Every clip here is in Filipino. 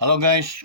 Hello guys,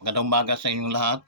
magandang umaga sa inyong lahat.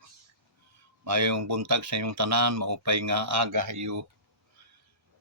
Mayong buntag sa inyong tanan, maupay nga aga hayo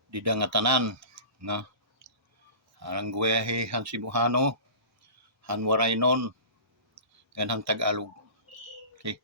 dida nga tanan, na ang guwehe han Cebuano, han Waraynon, ganhang Tagalog. Okay.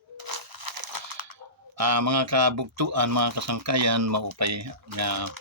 Mga kabugtuan, mga kasangkayan, maupay nga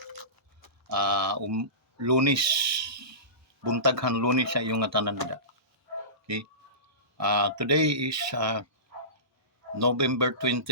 Lunis, buntag han Lunis sa iyong nga tanan dida. Okay. Today is November 27,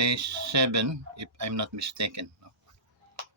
if I'm not mistaken.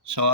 So,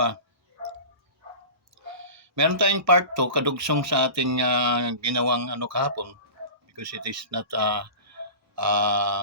meron tayong part 2, kadugsong sa ating ginawang kahapon, because it is not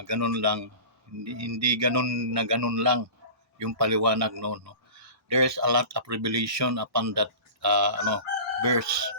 ganun lang, hindi ganun lang yung paliwanag noon. No? There is a lot of revelation upon that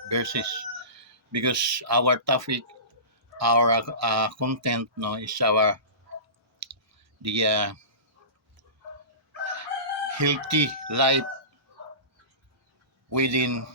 verses, because our topic, our content, no, is the healthy life within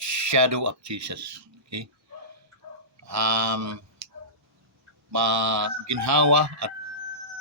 shadow of Jesus. Okay? Maginhawa at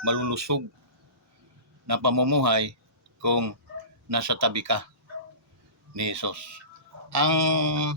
malulusog na pamumuhay kung nasa tabi ka ni Jesus. Ang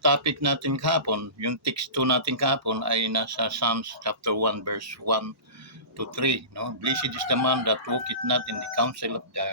topic natin kahapon, yung teksto natin kahapon ay nasa Psalms chapter 1 verse 1 to 3. No? Blessed is the man that walketh not in the counsel of the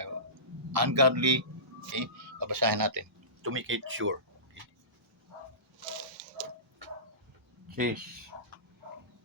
ungodly. Okay? Babasahin natin to make it sure. Okay.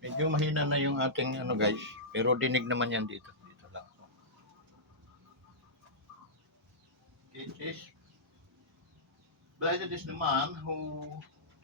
Medyo mahina na yung ating guys, pero dinig naman yan dito. Dito lang. Okay, sis. Blessed is the man who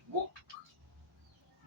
walk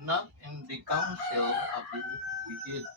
not in the counsel of the wicked,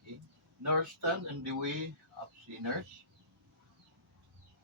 okay, nor stand in the way of sinners,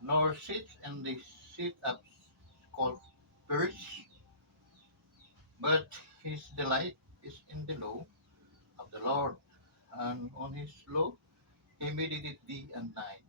nor sit in the seat of scoffers, but his delight is in the law of the Lord, and on his law he meditates day and night.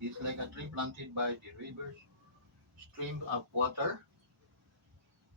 He is like a tree planted by the rivers, stream of water,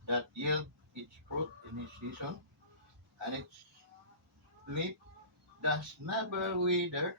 that yield its fruit in its season, and its leaf does never wither.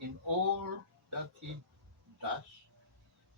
In all that he does,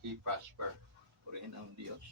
he prosper. Purihin ang Diyos.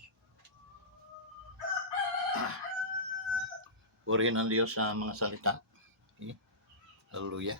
Purihin ang Diyos sa mga salita. Okay? Hallelujah.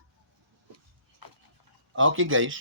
Okay guys.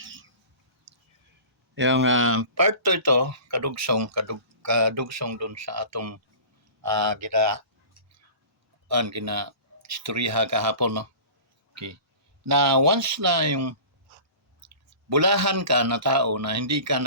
Yung part 2 ito, kadugsong dun sa atong istorya kahapon, no? Okay. Na once na yung bulahan ka na tao na hindi ka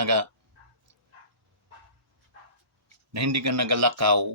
nagalakaw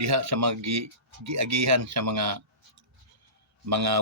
diha sa giagihan sa mga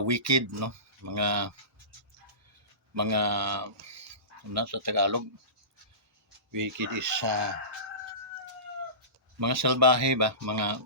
wicked, no, mga sa Tagalog, wicked is mga salbahe ba, mga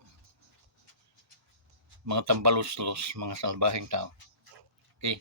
tambaluslos, mga salbaheng tao. Okay.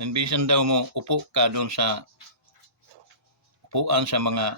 Nanbisan daw mo upo ka doon sa upuan sa mga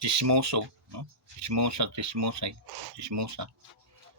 chismoso, no? Chismosa,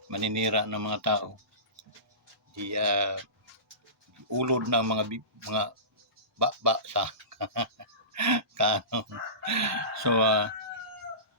maninira ng mga tao. Di ulod ng mga ba sa kanon. So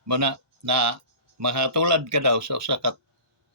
na makatulad ka daw sa usa ka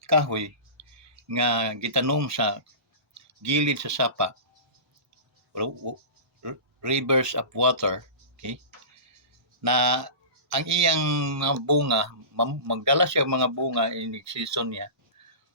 kahoy nga gitanom sa gilid sa sapa, rivers of water, okay, na ang iyang bunga magdala siya mga bunga in season niya.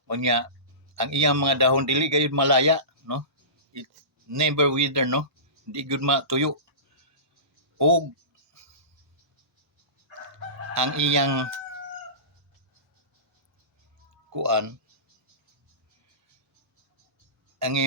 Unya ang iyang mga dahon dili gayud malaya, no, it never wither, no, hindi gud matuyo. O ang iyang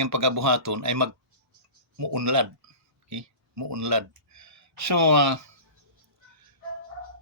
pagabuhaton ay muunlad. Okay? Muunlad. So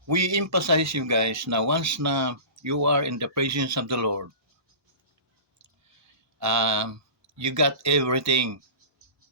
we emphasize you guys na once na you are in the presence of the Lord, you got everything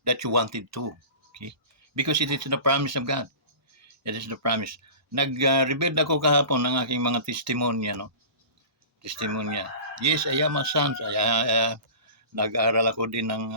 that you wanted to. Okay? Because it is the promise of God. It is the promise. Nag-reveal ako kahapon ng aking mga testimonya, no? Testimonya. Yes, I am a son. Nag-aaral ako din ng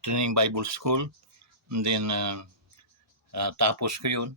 training Bible school. And then, tapos ko yun.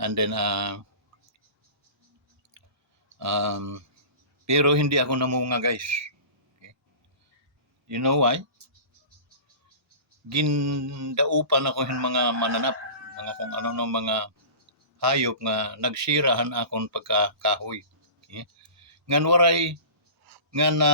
And then, pero hindi ako namunga, guys. Okay? You know why? Gindaupan ako yung mga mananap, mga kung ano ng mga hayop nga nagsirahan akong pagkakahoy. Okay? Ngan waray nga na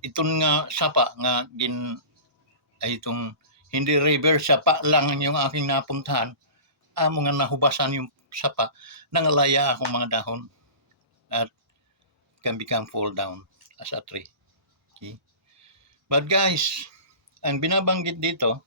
iton nga sapa nga ay itong hindi river sapa lang yung aking napuntahan, amo nga nahubasan yung sapa, nangalaya akong mga dahon at can become fall down as a tree. Okay? But guys, ang binabanggit dito,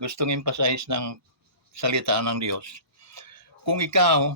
gustong emphasize ng salita ng Diyos. Kung ikaw,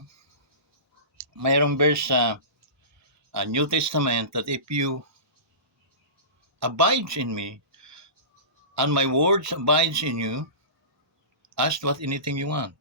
mayroong verse sa New Testament that if you abides in me and my words abides in you, ask what anything you want,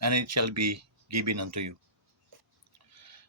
and it shall be given unto you.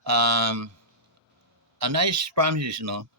A nice promise, no?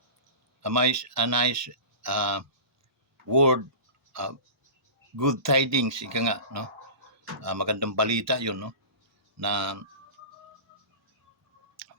A nice word, good tidings, ika nga, no? Magandang balita yun, no? Na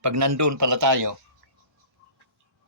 pag nandun pala tayo,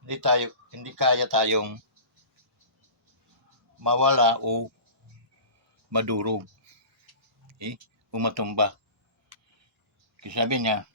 hindi kaya tayong mawala o madurog. Okay? O matumba. Kasi sabi niya,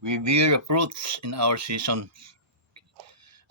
we bear fruits in our season,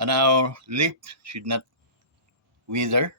and our leaf should not wither.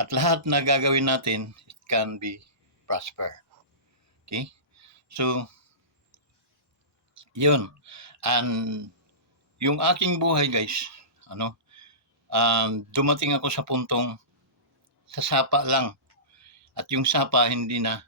At lahat na gagawin natin, it can be prosper. Okay? So, yun. And yung aking buhay, guys, dumating ako sa puntong sa sapa lang. At yung sapa hindi na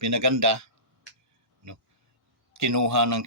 pinaganda. No? Kinuha ng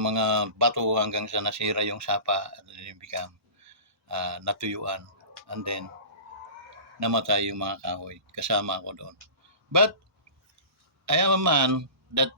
mga bato hanggang sa nasira yung sapa and then become natuyuan. And then, namatay yung mga kahoy. Kasama ako doon. But, I am a man that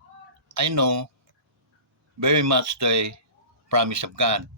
I know very much the promise of God.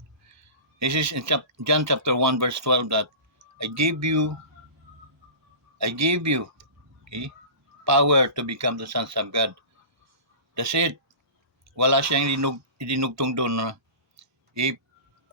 This is in John chapter 1 verse 12 that I gave you, okay, power to become the sons of God. That's it. Wala siyang idinugtong doon na if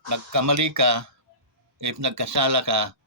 nagkamali ka, if nagkasala ka,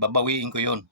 babawiin ko yun.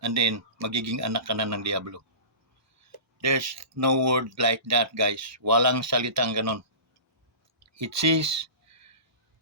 And then, magiging anak ka na ng Diablo. There's no word like that, guys. Walang salitang ganon. It says,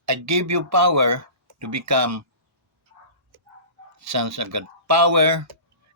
I gave you power to become sons of God. Power,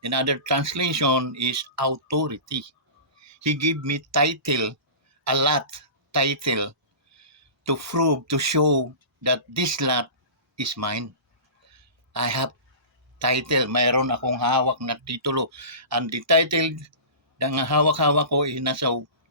in other translation, is authority. He gave me title, a lot title, to prove, to show that this lot is mine. I have title. Mayroon akong hawak na titulo. And the title na hawak-hawak ko ay nasa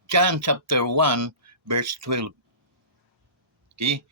John chapter 1 verse 12. Okay?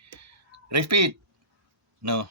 Repeat. No.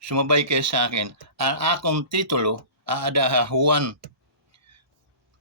Sumabay kayo sa akin. Ang akong titulo, aada Juan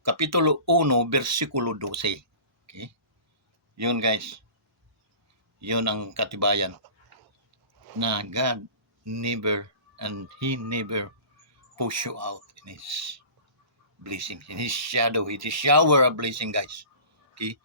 kapitulo 1 versikulo 12. Okay? Yun guys. Yun ang katibayan na God never and He never push you out in His blessing, in His shadow. It is shower of blessing, guys. Okay?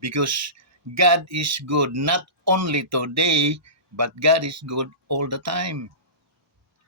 Because God is good not only today, but God is good all the time.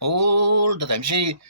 All the time. Say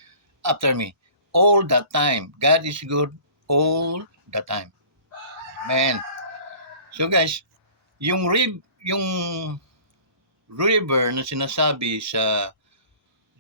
after me. All the time. God is good all the time. Amen. So guys, yung river na sinasabi sa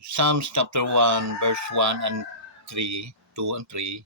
Psalms chapter 1 verse 1 and 3, 2 and 3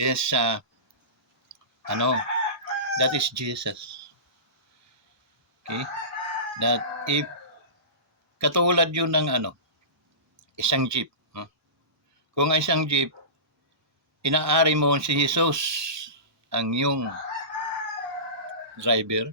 is that is Jesus. Okay? That if katulad yun ng isang jeep. Kung isang jeep, inaari mo si Jesus ang yung driver.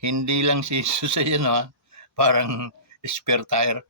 Hindi lang si Jesus ayan parang spare tire.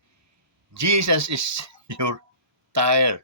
Jesus is your tire.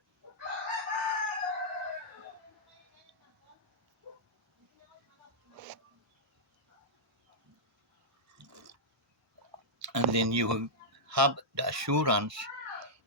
And then you will have the assurance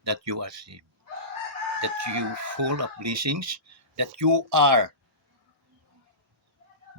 that you are saved, that you full of blessings, that you are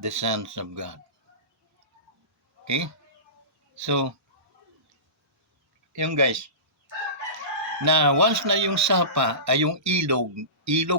the sons of God. Okay? So, yung guys, na once na yung sapa ay yung ilog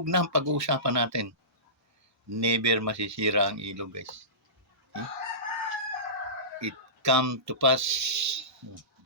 na ang pag-uusapan natin. Never masisira ang ilog, guys. Okay? It come to pass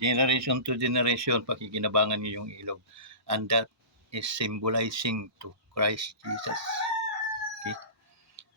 generation to generation, pakikinabangan niyo yung ilog. And that is symbolizing to Christ Jesus. Okay?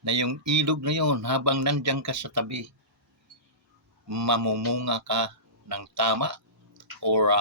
Na yung ilog na yun, habang nandiyan ka sa tabi, mamumunga ka ng tama or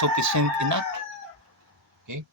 sufficient enough. Okay?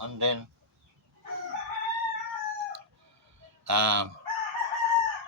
And then,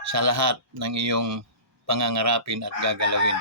sa lahat ng iyong pangangarapin at gagalawin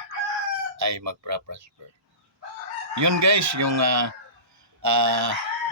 ay magpa-prosper. Yun guys, yung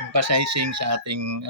emphasizing sa ating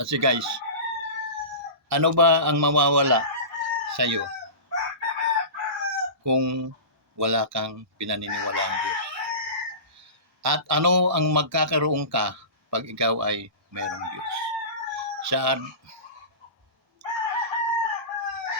kasi guys, ano ba ang mawawala sa iyo kung wala kang pinaniniwalaang Diyos? At ano ang magkakaroon ka pag ikaw ay mayroong Diyos?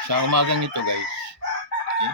Sa umagang ito guys, okay?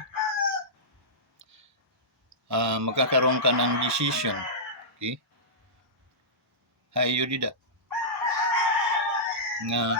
Magkakaroon ka ng decision, okay? Hayo dida nga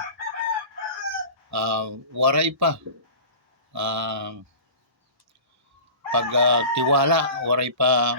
waray pa pagtiwala, waray pa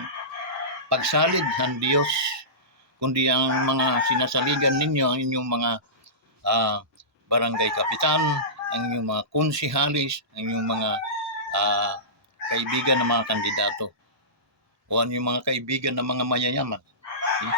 pagsalid ng Diyos, kundi ang mga sinasaligan ninyo, ang inyong mga barangay kapitan, ang inyong mga konsihalis, ang inyong mga kaibigan ng mga kandidato, o ang inyong mga kaibigan ng mga mayayaman. Okay?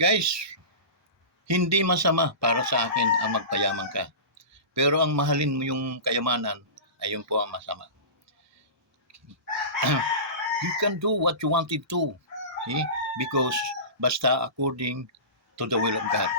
Guys, hindi masama para sa akin ang magpayaman ka. Pero ang mahalin mo yung kayamanan, ayun po ang masama. You can do what you wanted to. Okay? Because basta according to the will of God.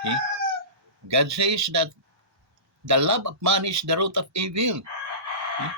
Okay? God says that the love of money is the root of evil. Okay?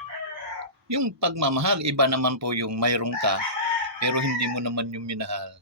Yung pagmamahal, iba naman po yung mayroong ka, pero hindi mo naman yung minahal.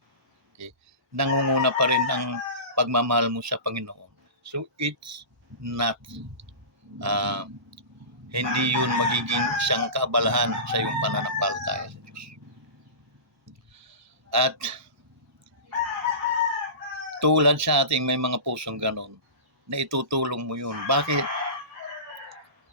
Okay? Nangunguna pa rin ang pagmamahal mo sa Panginoon. So it's not hindi yun magiging isang kaabalahan sa iyong pananampalataya sa Diyos. At tulad sa ating may mga pusong ganon, na itutulong mo yun. Bakit?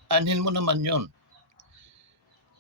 Anhin mo naman yun.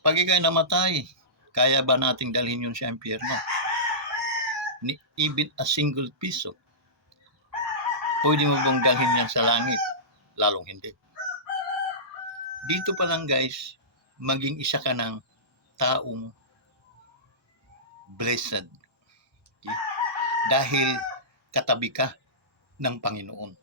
Pag ikay namatay, kaya ba nating dalhin yun sa impyerno? Even a single piso. Pwede mo bang dalhin yan sa langit? Lalong hindi. Dito pa lang guys, maging isa ka ng taong blessed. Okay? Dahil katabi ka ng Panginoon.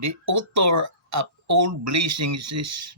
The author of all blessings is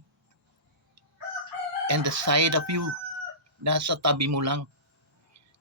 in the side of you. Nasa tabi mo lang.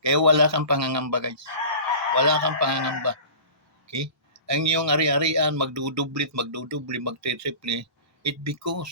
Kaya wala kang pangangamba guys. Wala kang pangangamba. Okay? Ang iyong ari-arian, magdudublit, magtritriple, it because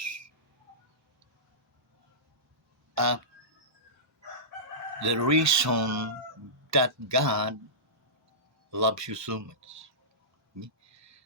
the reason that God loves you so much.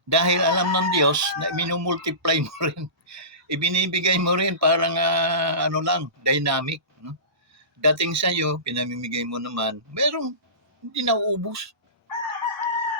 Dahil alam ng Diyos na minumultiply mo rin. Ibinibigay mo rin parang dynamic. No? Dating sa'yo, pinamimigay mo naman, merong hindi nauubos.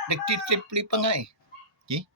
Nagtitriple pa nga eh. Okay?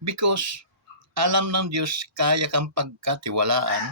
Because alam ng Diyos kaya kang pagkatiwalaan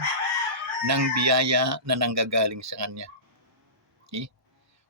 ng biyaya na nanggagaling sa Kanya. Okay?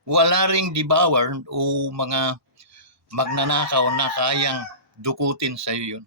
Wala ring devour o mga magnanakaw na kayang dukutin sa iyo yun.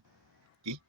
Okay?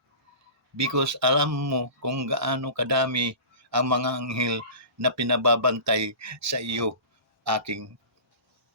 Because alam mo kung gaano kadami ang mga anghel na pinababantay sa iyo, aking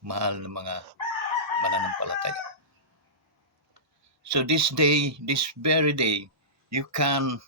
mahal na mga mananampalataya. So this day, this very day, you can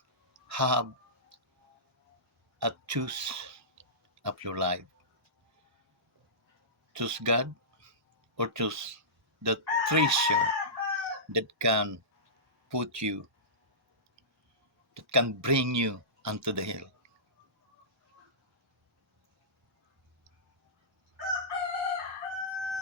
have a choose of your life. Choose God or choose the treasure that can put you, that can bring you unto the hill.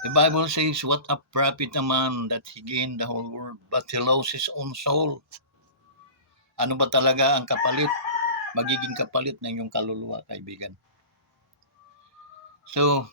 The Bible says, what a profit a man that he gained the whole world, but he lost his own soul. Ano ba talaga ang kapalit? Magiging kapalit ng iyong kaluluwa, kaibigan. So,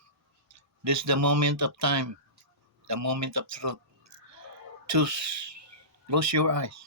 this is the moment of time, the moment of truth. Choose, close your eyes.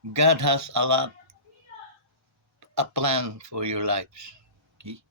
God has a plan for your lives. Okay?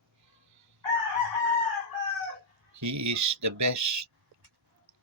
He is the best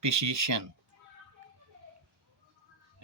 physician.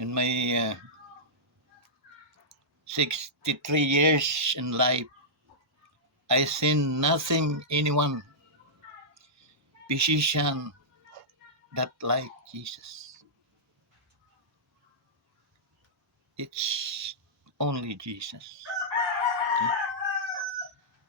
In my 63 years in life, I seen nothing, anyone, physician that like Jesus. It's only Jesus. Okay?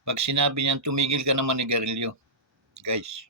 Pag sinabi niyan, tumigil ka naman ni Garillo, guys,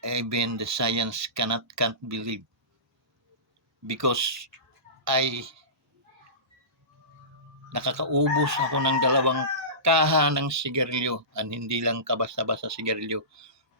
even the science can't believe, because I nakakaubos ako ng 2 kaha ng sigarilyo, and hindi lang kabasta-basta sigarilyo,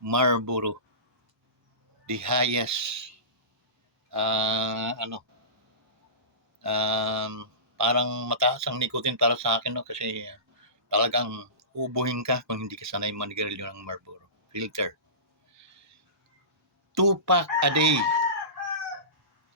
Marlboro, the highest ano, um, parang mataas ang nicotine para sa akin, no, kasi talagang ubuhin ka kung hindi ka sanay manigarilyo ng Marlboro filter. 2 pack a day.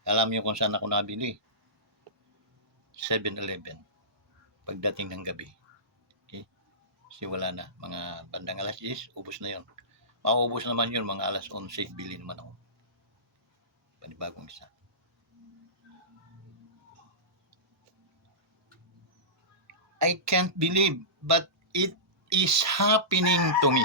Alam niyo kung saan ako nabili? 7-Eleven. Pagdating ng gabi. Okay? Kasi wala na. Mga bandang alas 10, ubos na yon. Mauubos naman yun, mga alas 11, bili naman ako. Panibagong isa. I can't believe, but it is happening to me.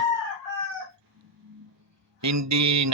Hindi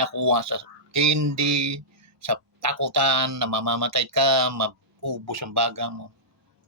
sa takutan na mamamatay ka, maubos ang baga mo.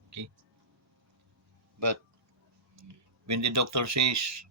Okay? But when the doctor says,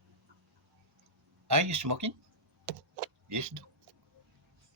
are you smoking? Yes,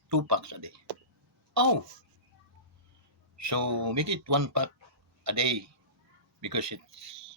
2 packs a day. Oh, so make it 1 pack a day, because it's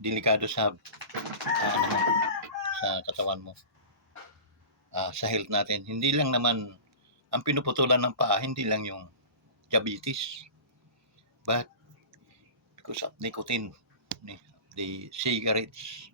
delikado sa sa katawan mo, sa health natin. Hindi lang naman ang pinuputulan ng paa, hindi lang yung diabetes, but because of nicotine, the cigarettes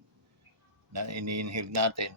na ini-inhale natin,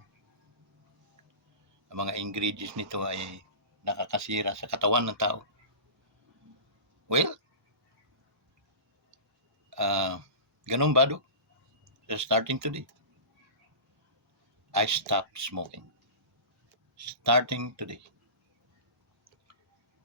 ang mga ingredients nito ay nakakasira sa katawan ng tao. Well, ganun ba, Dok? So starting today, I stopped smoking. Starting today,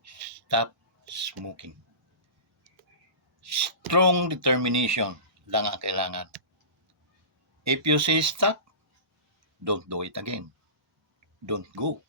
stop smoking. Strong determination lang ang kailangan. If you say stop, don't do it again. Don't go.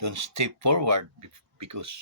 Don't step forward because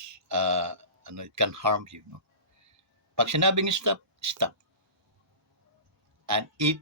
it can harm you. No? Pag sinabing stop, stop. And it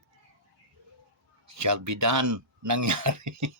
shall be done. Nangyari.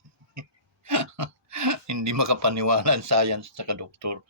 Hindi makapaniwala ang science at doktor.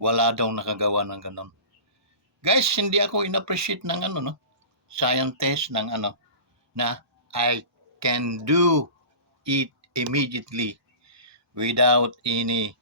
Wala daw nakagawa ng ganon. Guys, hindi ako in-appreciate ng scientist ng na I can do it immediately without any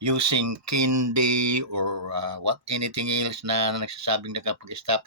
using candy or anything else na nagsasabing nakapag-stop.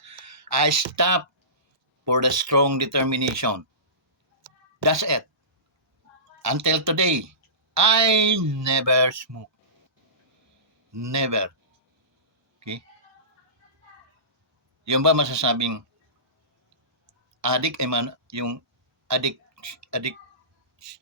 I stop for the strong determination. That's it. Until today, I never smoke. Never. Okay? Yung ba masasabing yung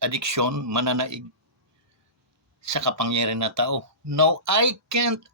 addiction, mananaig sa kapangyarihan na tao? No, I can't.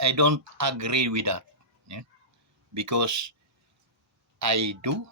I don't agree with that. Yeah? Because I do,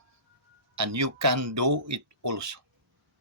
and you can do it also.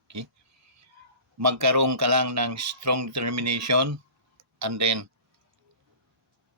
Okay? magkaroon ka lang ng strong determination, and then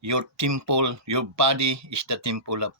your temple, your body is the temple of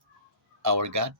our God.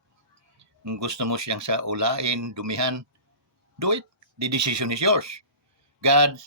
Kung gusto mo siyang sa ulain, dumihan, do it. The decision is yours. God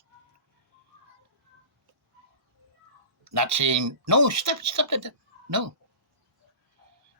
not saying, no, stop that. No.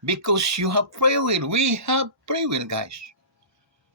Because you have free will. We have free will, guys.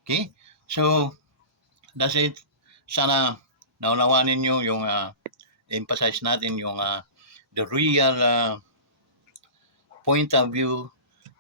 Okay? So, that's it. Sana naunawain ninyo yung emphasize natin yung the real point of view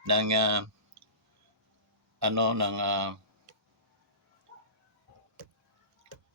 ng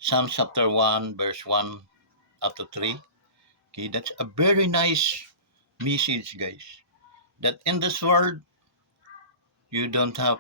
Psalm chapter 1 verse 1 up to 3. Okay, that's a very nice message, guys. That in this world you don't have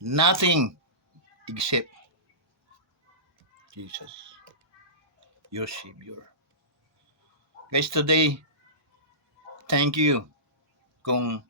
nothing except Jesus, your Savior. Guys, today, thank you kung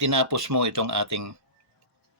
tinapos mo itong ating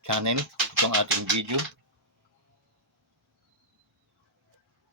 channel, itong ating video.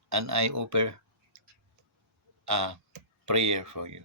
And I offer a prayer for you.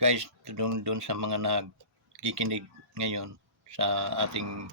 Guys, doon sa mga nagkikinig ngayon sa ating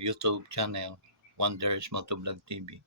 YouTube channel, Wonders Motovlog TV.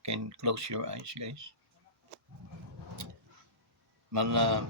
Can close your eyes, guys. Mga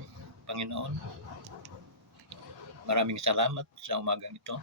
Panginoon, maraming salamat sa umagang ito.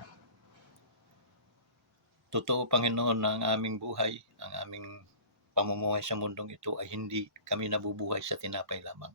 Totoo, Panginoon, na ang aming buhay, ang aming pamumuhay sa mundong ito ay hindi kami nabubuhay sa tinapay lamang.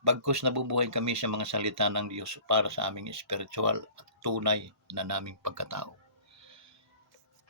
Bagkus nabubuhay kami sa mga salita ng Diyos para sa aming spiritual at tunay na naming pagkatao.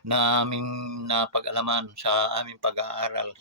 Na aming napag-alaman sa aming pag-aaral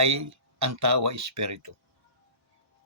ay ang tao ay espiritu.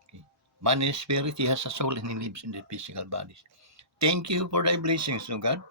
Okay. Man is spirit, he has a soul and he lives in the physical bodies. Thank you for thy blessings, O God.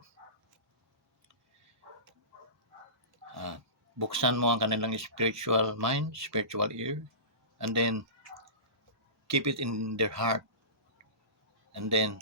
Buksan mo ang kanilang spiritual mind, spiritual ear, and then keep it in their heart, and then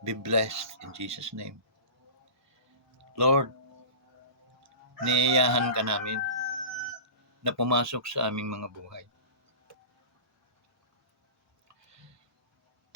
be blessed in Jesus' name. Lord, niyayahan ka namin na pumasok sa aming mga buhay.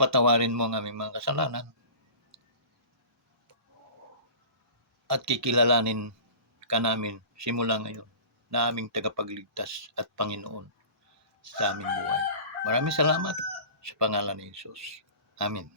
Patawarin mo ang aming mga kasalanan at kikilalanin ka namin simula ngayon na aming tagapagligtas at Panginoon sa aming buhay. Maraming salamat sa pangalan ni Jesus. Amen.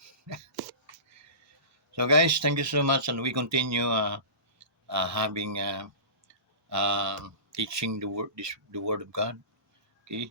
So guys, thank you so much, and we continue having teaching the word of God. Okay,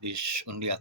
this only a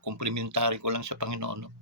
complementary ko lang sa Panginoon, no?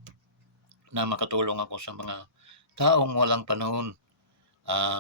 Na makatulong ako sa mga taong walang panahon,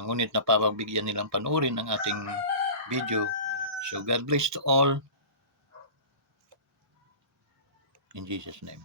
ngunit napapagbigyan nilang panoorin ang ating video. So God bless to all in Jesus' name.